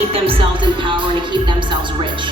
keep themselves in power and to keep themselves rich.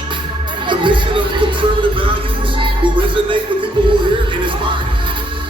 The mission of conservative values will resonate with people who are here and inspire.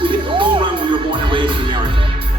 We hit the home run when we were born and raised in America.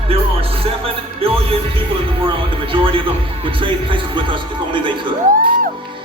There are 7 billion people in the world. The majority of them would trade places with us if only they could.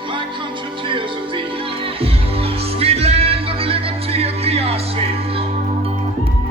My country tears of thee. Sweet land of liberty of thee I sing.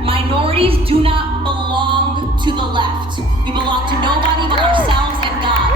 Minorities do not belong to the left. We belong to nobody but ourselves and God.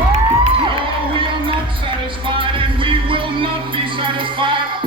No, we are not satisfied and we will not be satisfied.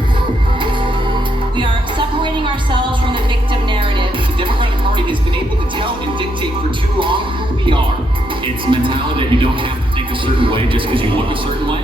We are separating ourselves from the victim narrative. The Democratic Party has been able to tell and dictate for too long who we are. It's a mentality that you don't have to think a certain way just because you look a certain way.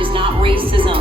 It's not racism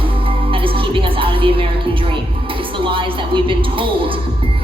that is keeping us out of the American dream. It's the lies that we've been told.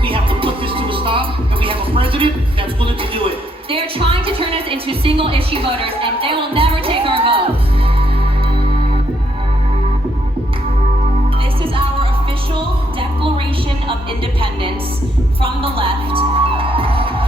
We have to put this to a stop, and we have a president that's willing to do it. They're trying to turn us into single-issue voters, and they will never take our vote. This is our official Declaration of Independence from the left.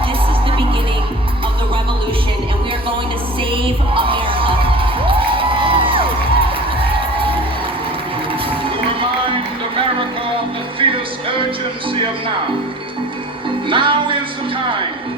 This is the beginning of the revolution, and we are going to save America. To remind America of the fierce urgency of now. Now is the time.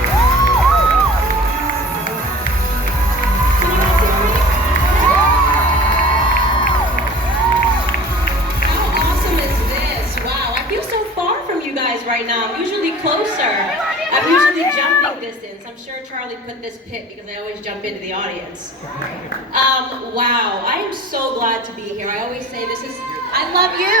Right now. I'm usually closer. I'm usually jumping distance. I'm sure Charlie put this pit because I always jump into the audience. Wow, I am so glad to be here. I always say this is, I love you.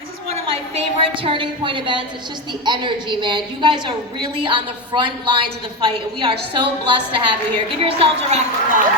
This is one of my favorite Turning Point events. It's just the energy, man. You guys are really on the front lines of the fight, and we are so blessed to have you here. Give yourselves a round of applause.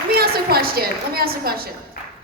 Let me ask a question.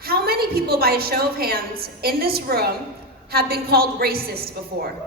How many people, by a show of hands, in this room have been called racist before?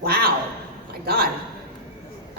Wow, my God.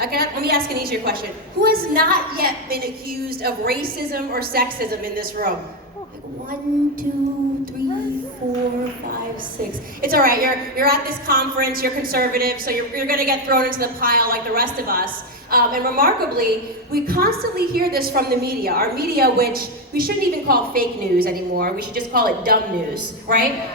Okay, let me ask an easier question. Who has not yet been accused of racism or sexism in this room? Like 1, 2, 3, 4, 5, 6. It's all right, you're at this conference, you're conservative, so you're gonna get thrown into the pile like the rest of us. And remarkably, we constantly hear this from the media. Our media, which we shouldn't even call fake news anymore. We should just call it dumb news, right?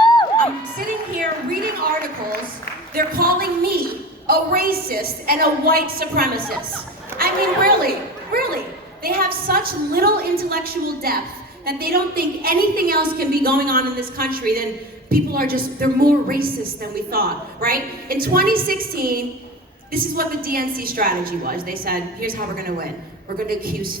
I'm sitting here reading articles. They're calling me a racist and a white supremacist. I mean, really. They have such little intellectual depth that they don't think anything else can be going on in this country than people are they're more racist than we thought, right? In 2016, this is what the DNC strategy was. They said, here's how we're gonna win. We're gonna accuse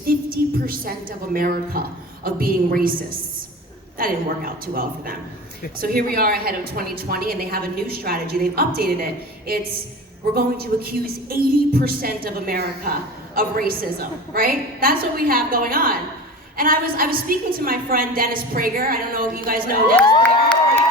50% of America of being racists. That didn't work out too well for them. So here we are ahead of 2020, and they have a new strategy. They've updated it. We're going to accuse 80% of America of racism, right? That's what we have going on. And I was speaking to my friend Dennis Prager. I don't know if you guys know Dennis Prager, right?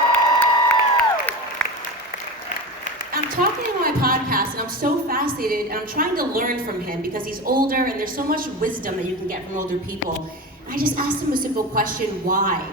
I'm talking on my podcast, and I'm so fascinated, and I'm trying to learn from him because he's older, and there's so much wisdom that you can get from older people. And I just asked him a simple question: why?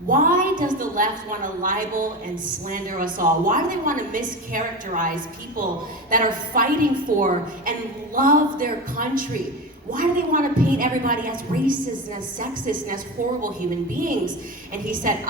Why does the left want to libel and slander us all? Why do they want to mischaracterize people that are fighting for and love their country? Why do they want to paint everybody as racist and as sexist and as horrible human beings? And he said,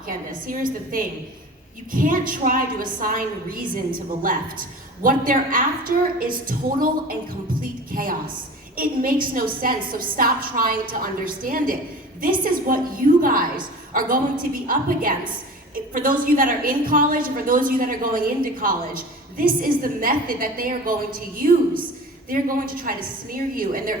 Candace, here's the thing. You can't try to assign reason to the left. What they're after is total and complete chaos. It makes no sense, so stop trying to understand it. This is what you guys are going to be up against. For those of you that are in college and for those of you that are going into college, this is the method that they are going to use. They're going to try to smear you, and their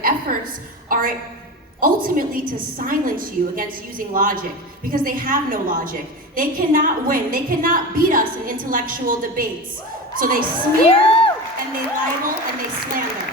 efforts are ultimately to silence you against using logic, because they have no logic. They cannot win. They cannot beat us in intellectual debates. So they smear, and they libel, and they slander.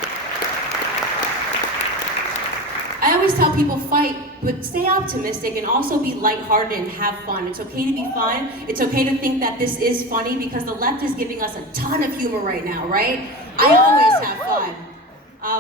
I always tell people fight, but stay optimistic and also be lighthearted and have fun. It's okay to be fun. It's okay to think that this is funny because the left is giving us a ton of humor right now, right? I always have fun.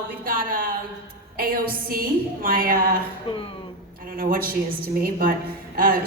We've got AOC, I don't know what she is to me, but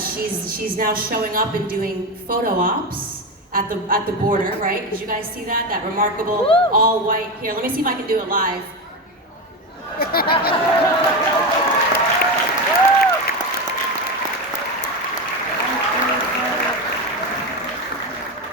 she's now showing up and doing photo ops at the border, right? Did you guys see that? That remarkable all white. Here, let me see if I can do it live.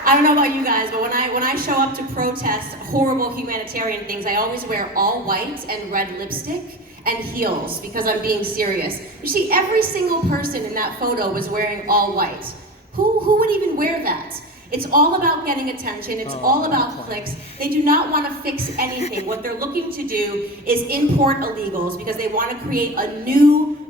I don't know about you guys, but when I show up to protest horrible humanitarian things, I always wear all white and red lipstick and heels because I'm being serious. You see, every single person in that photo was wearing all white. Who would even wear that? It's all about getting attention. It's all about clicks. They do not want to fix anything. What they're looking to do is import illegals because they want to create a new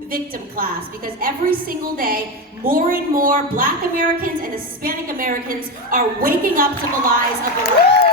victim class, because every single day, more and more Black Americans and Hispanic Americans are waking up to the lies of the left.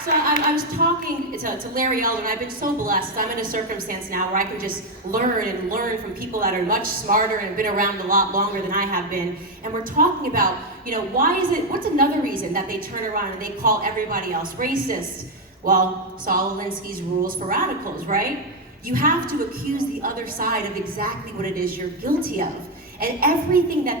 So I was talking to Larry Elder, and I've been so blessed. I'm in a circumstance now where I can just learn from people that are much smarter and have been around a lot longer than I have been. And we're talking about, what's another reason that they turn around and they call everybody else racist? Well, Saul Alinsky's rules for radicals, right? You have to accuse the other side of exactly what it is you're guilty of. And everything that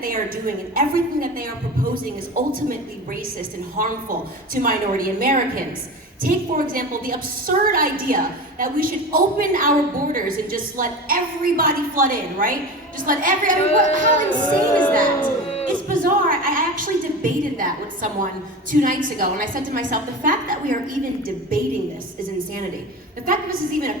they are doing and everything that they are proposing is ultimately racist and harmful to minority Americans. Take, for example, the absurd idea that we should open our borders and just let everybody flood in, right? Just let how insane is that? It's bizarre. I actually debated that with someone 2 nights ago, and I said to myself, the fact that we are even debating this is insanity. The fact that this is even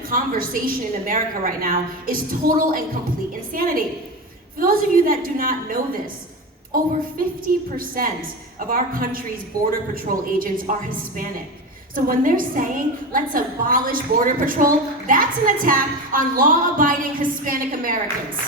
a conversation in America right now is total and complete insanity. For those of you that do not know this, over 50% of our country's Border Patrol agents are Hispanic. So when they're saying, let's abolish Border Patrol, that's an attack on law-abiding Hispanic Americans.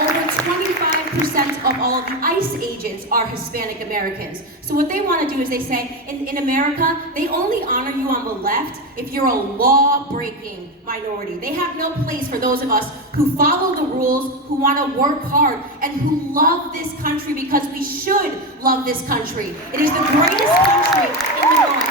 Over 25% of all of the ICE agents are Hispanic Americans. So what they want to do is they say, in America, they only honor you on the left if you're a law-breaking minority. They have no place for those of us who follow the rules, who want to work hard, and who love this country because we should love this country. It is the greatest country in the world.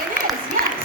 It is, yes.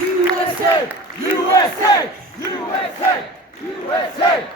USA! USA! USA! USA!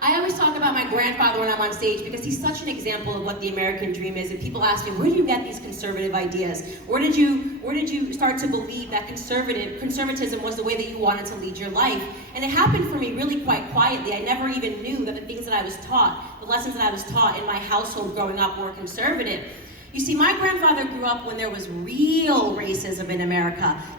I always talk about my grandfather when I'm on stage because he's such an example of what the American dream is. And people ask me, where do you get these conservative ideas? Where did you start to believe that conservatism was the way that you wanted to lead your life? And it happened for me really quite quietly. I never even knew that the things that I was taught, the lessons that I was taught in my household growing up were conservative. You see, my grandfather grew up when there was real racism in America.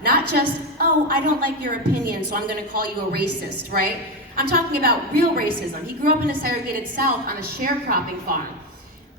Not just, oh, I don't like your opinion, so I'm going to call you a racist, right? I'm talking about real racism. He grew up in a segregated South on a sharecropping farm.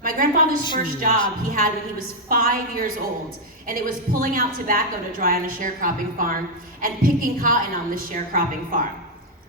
My grandfather's first job he had when he was 5 years old, and it was pulling out tobacco to dry on a sharecropping farm and picking cotton on the sharecropping farm.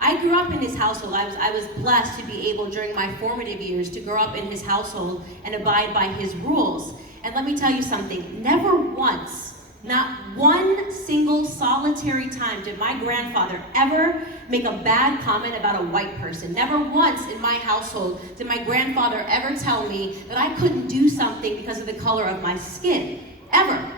I grew up in his household. I was blessed to be able, during my formative years, to grow up in his household and abide by his rules. And let me tell you something, never once, not one single solitary time did my grandfather ever make a bad comment about a white person. Never once in my household did my grandfather ever tell me that I couldn't do something because of the color of my skin. Ever.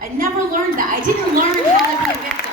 I never learned that. I didn't learn how to be a victim.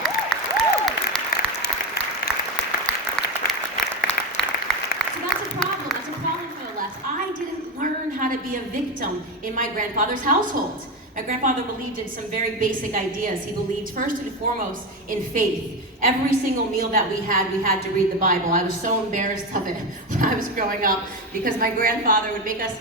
So that's a problem. That's a problem for the left. I didn't learn how to be a victim in my grandfather's household. My grandfather believed in some very basic ideas. He believed first and foremost in faith. Every single meal that we had to read the Bible. I was so embarrassed of it when I was growing up because my grandfather would make us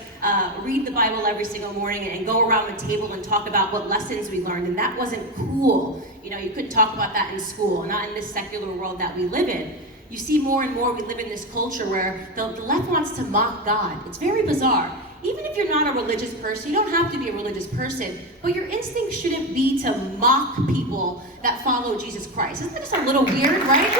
read the Bible every single morning and go around the table and talk about what lessons we learned, and that wasn't cool. You know, you couldn't talk about that in school, not in this secular world that we live in. You see more and more we live in this culture where the left wants to mock God. It's very bizarre. Even if you're not a religious person, you don't have to be a religious person, but your instinct shouldn't be to mock people that follow Jesus Christ. Isn't that just a little weird, right?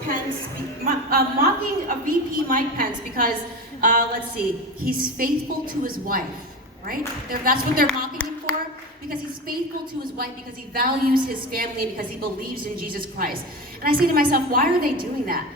Pence, mocking a VP Mike Pence because, let's see, he's faithful to his wife, right? That's what they're mocking him for, because he's faithful to his wife, because he values his family, and because he believes in Jesus Christ. And I say to myself, why are they doing that?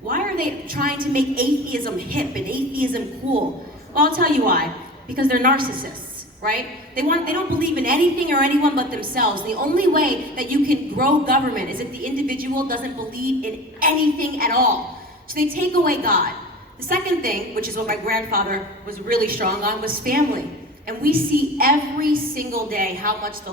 Why are they trying to make atheism hip and atheism cool? Well, I'll tell you why. Because they're narcissists, right? They don't believe in anything or anyone but themselves. The only way that you can grow government is if the individual doesn't believe in anything at all. So they take away God. The second thing, which is what my grandfather was really strong on, was family. And we see every single day how much the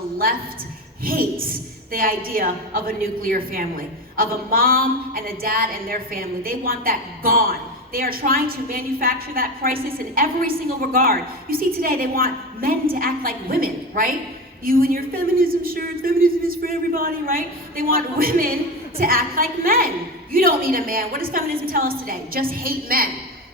left hates the idea of a nuclear family, of a mom and a dad and their family. They want that gone. They are trying to manufacture that crisis in every single regard. You see today, they want men to act like women, right? You and your feminism shirts, feminism is for everybody, right? They want women to act like men. You don't need a man. What does feminism tell us today? Just hate men.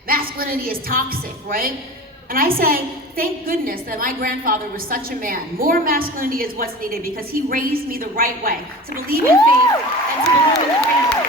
Masculinity is toxic, right? And I say, thank goodness that my grandfather was such a man. More masculinity is what's needed because he raised me the right way, to believe in faith and to believe in the family.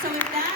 So if that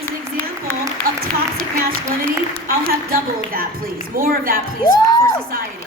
is an example of toxic masculinity, I'll have double of that, please. More of that, please, for society.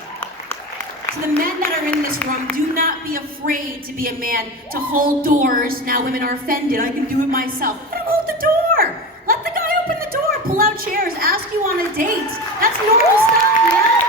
To the men that are in this room, do not be afraid to be a man, to hold doors. Now women are offended, I can do it myself. Let him hold the door. Let the guy open the door, pull out chairs, ask you on a date. That's normal stuff, man.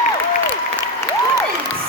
Goodness.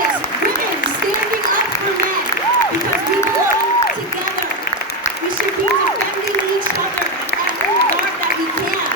Yes, women standing up for men because we belong together. We should be defending each other in every regard that we can.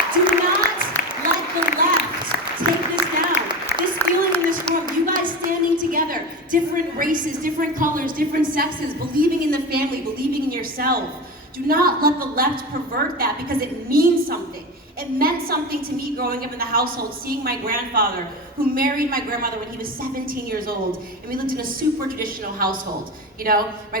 Do not let the left take this down. This feeling in this room, you guys standing together, different races, different colors, different sexes, believing in the family, believing in yourself. Do not let the left pervert that because it means something. It meant something to me growing up in the household, seeing my grandfather, who married my grandmother when he was 17 years old, and we lived in a super traditional household. You know, my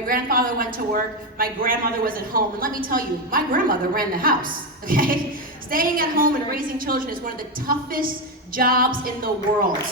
grandfather went to work, my grandmother was at home, and let me tell you, my grandmother ran the house, okay? Staying at home and raising children is one of the toughest jobs in the world.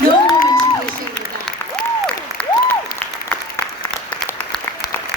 No woman should be ashamed of that.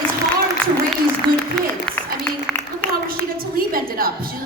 It's hard to raise good kids. I mean, look how Rashida Tlaib ended up. She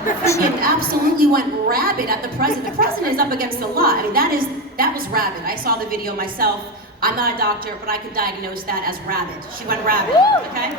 freaking absolutely went rabid at the president. The president is up against the law. I mean, that was rabid. I saw the video myself. I'm not a doctor, but I could diagnose that as rabid. She went rabid, okay?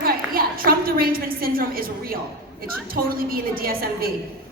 Right, yeah, Trump derangement syndrome is real. It should totally be in the DSMV.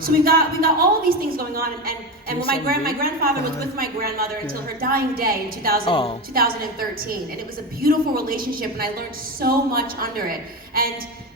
So we've got all of these things going on, and when my grandfather was with my grandmother until her dying day in 2013, and it was a beautiful relationship, and I learned so much under it.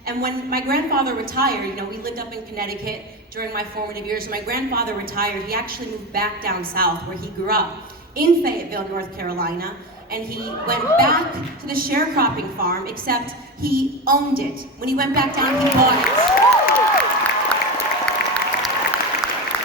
And when my grandfather retired, you know, we lived up in Connecticut during my formative years. When my grandfather retired, he actually moved back down south where he grew up, in Fayetteville, North Carolina, and he went back to the sharecropping farm, except he owned it. When he went back down, he bought it.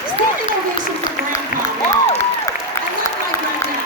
Standing ovation for Grandpa. I love my granddad.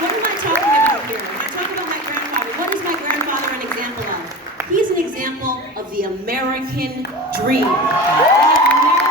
What am I talking about here? When I talk about my grandfather, what is my grandfather an example of? He's an example of the American dream. The American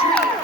dream.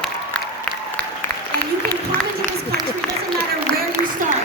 And you can come into this country, it doesn't matter where you start.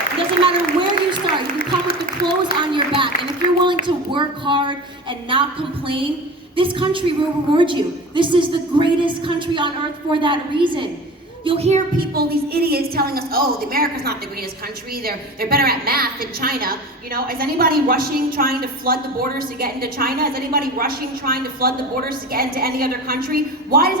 It doesn't matter where you start. You can come with the clothes on your back. And if you're willing to work hard and not complain, this country will reward you. This is the greatest country on earth for that reason. You'll hear people, these idiots, telling us, oh, America's not the greatest country. They're better at math than China. You know, is anybody rushing, trying to flood the borders to get into China? Is anybody rushing, trying to flood the borders to get into any other country? Why does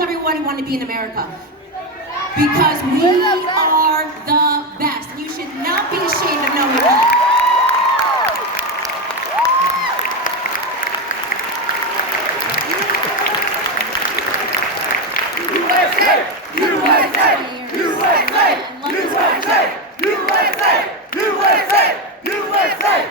everybody want to be in America? Because we are the best. You should not be ashamed of knowing that.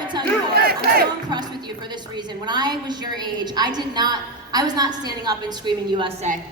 I'm so impressed with you for this reason. When I was your age, I was not standing up and screaming USA.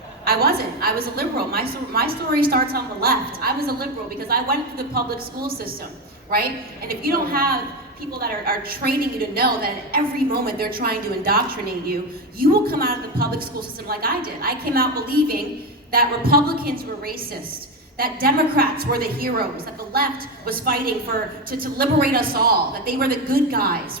I wasn't. I was a liberal. My story starts on the left. I was a liberal because I went through the public school system, right? And if you don't have people that are training you to know that at every moment they're trying to indoctrinate you, you will come out of the public school system like I did. I came out believing that Republicans were racist, that Democrats were the heroes, that the left was fighting to liberate us all, that they were the good guys,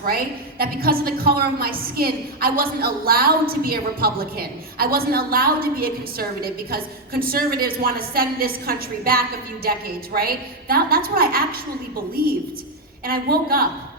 right? That because of the color of my skin, I wasn't allowed to be a Republican. I wasn't allowed to be a conservative because conservatives want to send this country back a few decades, right? That's what I actually believed. And I woke up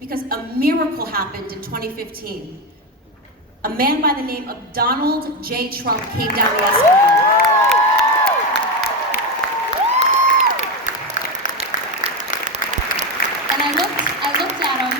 because a miracle happened in 2015. A man by the name of Donald J. Trump came down the escalator. And I looked at him.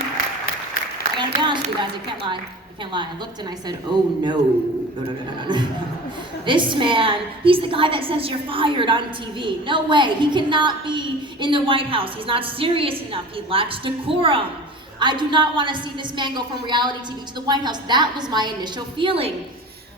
I gotta be honest with you guys, I can't lie. I looked and I said, oh no. This man, he's the guy that says you're fired on TV. No way, he cannot be in the White House. He's not serious enough, he lacks decorum. I do not want to see this man go from reality TV to the White House. That was my initial feeling.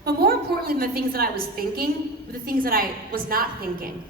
But more importantly than the things that I was thinking, were the things that I was not thinking.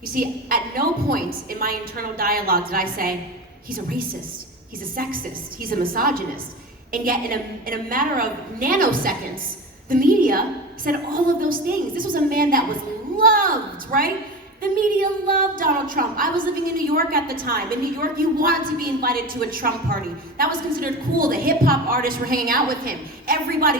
You see, at no point in my internal dialogue did I say, he's a racist, he's a sexist, he's a misogynist. And yet in a matter of nanoseconds, the media said all of those things. This was a man that was loved, right? The media loved Donald Trump. I was living in New York at the time. In New York, you wanted to be invited to a Trump party. That was considered cool. The hip hop artists were hanging out with him. Everybody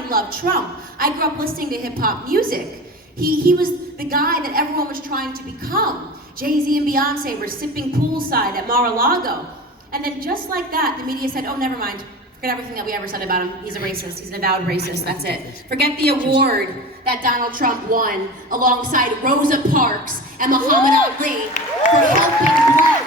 loved Trump. I grew up listening to hip hop music. He was the guy that everyone was trying to become. Jay-Z and Beyonce were sipping poolside at Mar-a-Lago. And then just like that, the media said, oh, never mind. Forget everything that we ever said about him. He's a racist. He's an avowed racist. That's it. Forget the award that Donald Trump won alongside Rosa Parks and Muhammad Ali for helping black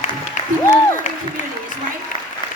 people in urban communities, right?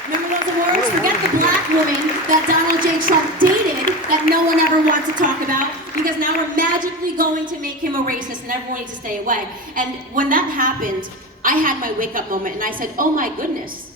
Remember those awards? Forget the black woman that Donald J. Trump dated that no one ever wants to talk about because now we're magically going to make him a racist and everyone needs to stay away. And when that happened, I had my wake-up moment and I said, oh my goodness,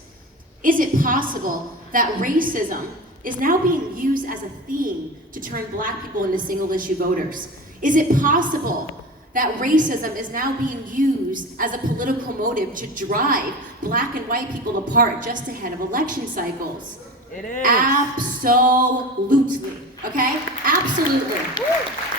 is it possible that racism is now being used as a theme to turn black people into single-issue voters? Is it possible that racism is now being used as a political motive to drive black and white people apart just ahead of election cycles? It is. Absolutely, okay? Absolutely.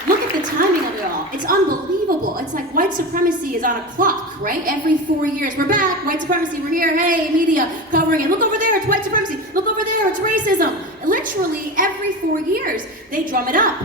Look at the timing of it all. It's unbelievable. It's like white supremacy is on a clock, right? Every 4 years, we're back, white supremacy, we're here, hey, media covering it. Look over there, it's white supremacy. Look over there, it's racism. Literally every 4 years, they drum it up.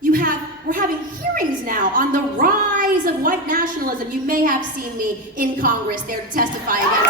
We're having hearings now on the rise of white nationalism. You may have seen me in Congress there to testify against it.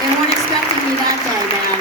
They weren't expecting me that day, man.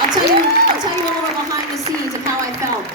I'll tell you a little behind the scenes of how I felt.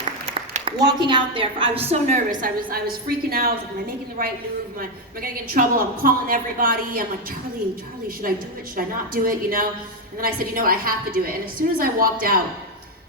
Walking out there, I was so nervous. I was freaking out. I was like, am I making the right move? Am I gonna get in trouble? I'm calling everybody. I'm like, Charlie, should I do it? Should I not do it? You know? And then I said, you know what? I have to do it. And as soon as I walked out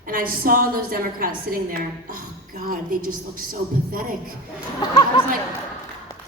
and I saw those Democrats sitting there, oh God, they just looked so pathetic. I was like,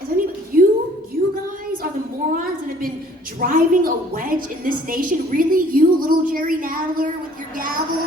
is anybody, you guys are the morons that have been driving a wedge in this nation? Really? You, little Jerry Nadler with your gavel?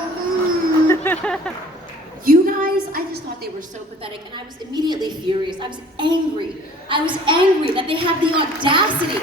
You guys, I just thought they were so pathetic, and I was immediately furious. I was angry. I was angry that they have the audacity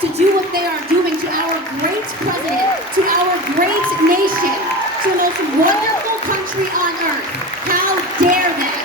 to do what they are doing to our great president, to our great nation, to the most wonderful country on earth. How dare they?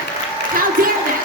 How dare they?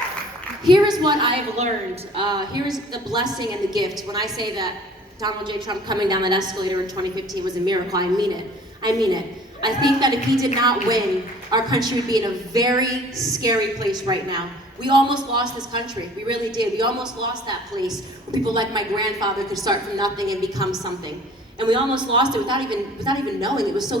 Here is what I have learned. Here is the blessing and the gift. When I say that Donald J. Trump coming down that escalator in 2015 was a miracle, I mean it. I mean it. I think that if he did not win, our country would be in a very scary place right now. We almost lost this country. We really did. We almost lost that place where people like my grandfather could start from nothing and become something. And we almost lost it without even knowing. It was so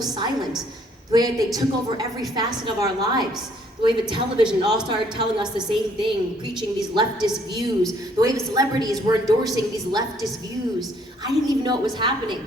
silent. The way they took over every facet of our lives. The way the television all started telling us the same thing, preaching these leftist views. The way the celebrities were endorsing these leftist views. I didn't even know it was happening.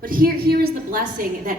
But here is the blessing that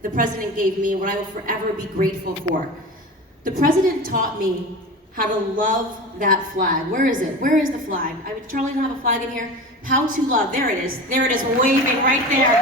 the president gave me, what I will forever be grateful for. The president taught me how to love that flag. Where is it? Where is the flag? Charlie, don't have a flag in here? How to love. There it is. There it is, waving right there.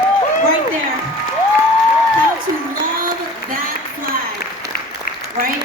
Right there. How to love that flag. Right?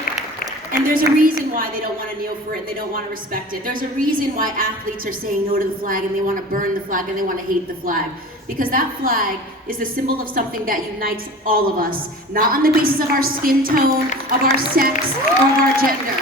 And there's a reason why they don't want to kneel for it, they don't want to respect it. There's a reason why athletes are saying no to the flag and they want to burn the flag and they want to hate the flag. Because that flag is the symbol of something that unites all of us, not on the basis of our skin tone, of our sex, or of our gender,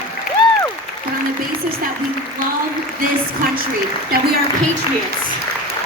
but on the basis that we love this country, that we are patriots.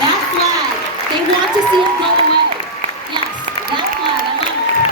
That flag, they want to see it go away. Yes, that flag, I love it.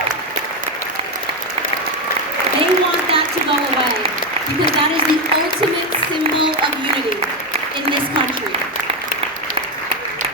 They want that to go away because that is the ultimate symbol of unity in this country.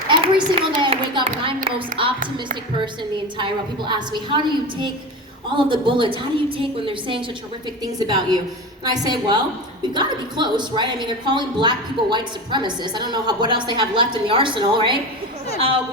Every single day I wake up and I'm the most optimistic person in the entire world. People ask me, how do you take all of the bullets? How do you take when they're saying such horrific things about you? And I say, well, we've got to be close, right? I mean, they're calling black people white supremacists. I don't know what else they have left in the arsenal, right?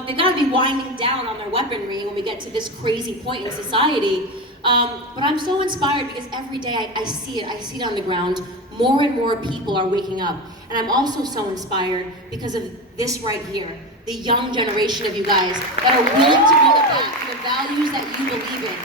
They've got to be winding down on their weaponry when we get to this crazy point in society. But I'm so inspired because every day I see it on the ground. More and more people are waking up. And I'm also so inspired because of this right here. The young generation of you guys that are willing to go back to the values that you believe in.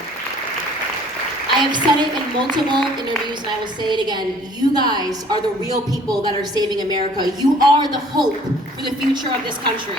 I have said it in multiple interviews and I will say it again. You guys are the real people that are saving America. You are the hope for the future of this country.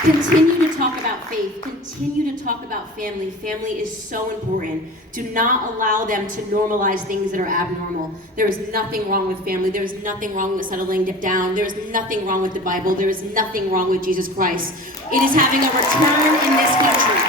Continue to talk about faith. Continue to talk about family. Family is so important. Do not allow them to normalize things that are abnormal. There is nothing wrong with family. There is nothing wrong with settling down. There is nothing wrong with the Bible. There is nothing wrong with Jesus Christ. It is having a return in this country.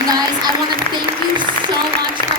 You guys, I want to thank you so much for